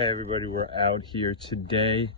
Hey everybody, we're out here today.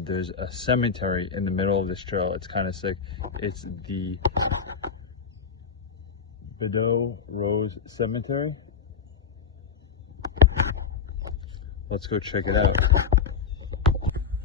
There's a cemetery in the middle of this trail. It's kind of sick. It's the Bledsoe-Rose Cemetery. Let's go check it out.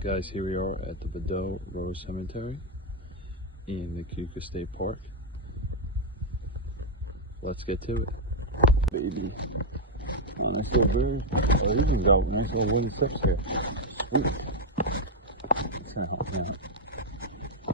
Guys, here we are at the Bledsoe-Rose Cemetery in the Keuka Lake State Park. Let's get to it. Baby. Nice little bird. Oh, we can go nice little wooden steps here. Ooh.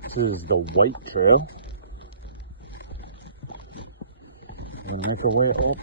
This is the white trail. And make our way up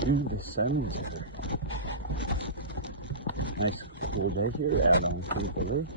to the cemetery. Nice cool day here out on the lake.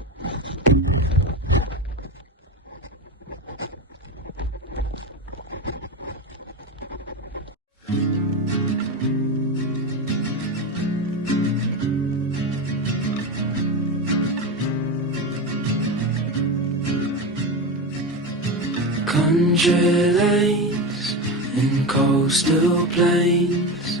Country lanes and coastal plains,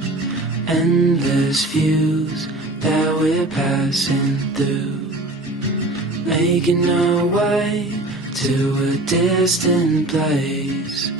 endless views that we're passing through, making our way to a distant place,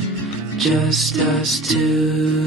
just us two,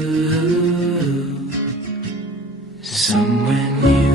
somewhere new.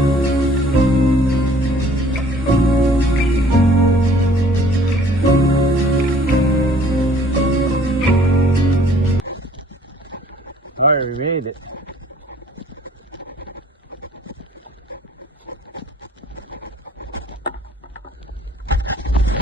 Alright, we made it.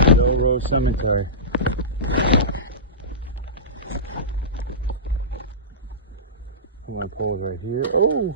Bledsoe-Rose Cemetery. I'm gonna pull it right here. Oh!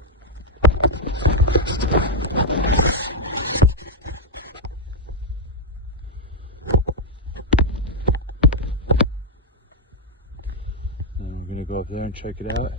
I'm gonna go up there and check it out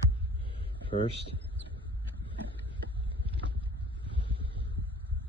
first.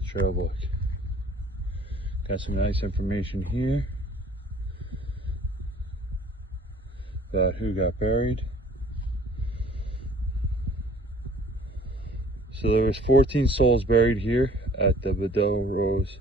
Trail book. Got some nice information here about who got buried. So there was 14 souls buried here at the Bledsoe-Rose,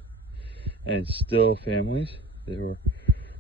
and still families. They were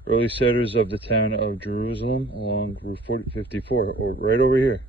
early settlers of the town of Jerusalem along Route 54, or right over here.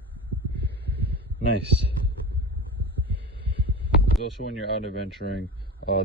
Nice. Also, when you're out adventuring,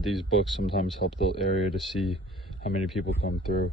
these books sometimes help the area to see how many people come through.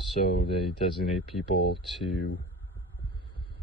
So they designate people to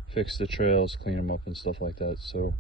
fix the trails, clean them up and stuff like that. So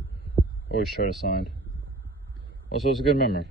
always try to sign. Also, it's a good memory.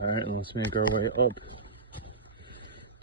Alright, let's make our way up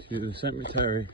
to the cemetery.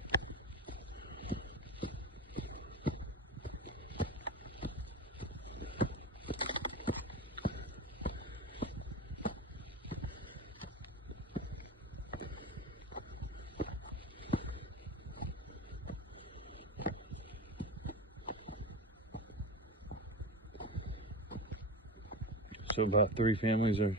So about 3 families are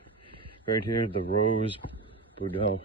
right here, the Rose, Bledsoe,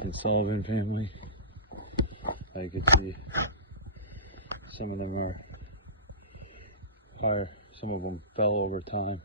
and Sullivan family. I can see some of them are higher, some of them fell over time.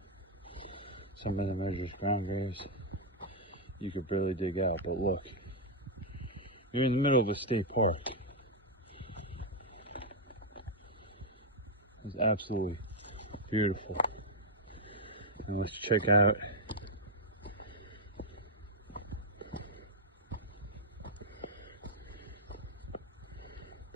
Some of them are just ground graves. You could barely dig out, but look, you're in the middle of a state park. It's absolutely beautiful. And let's check out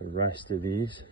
the rest of these.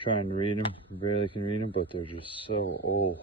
Trying to read them, barely can read them, but they're just so old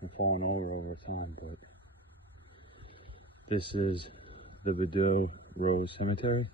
and falling over time. But this is the Bledsoe-Rose Cemetery,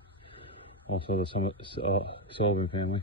also the Sullivan family.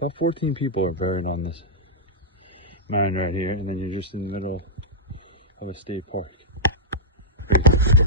About 14 people are buried on this mound right here, and then you're just in the middle of a state park. Crazy.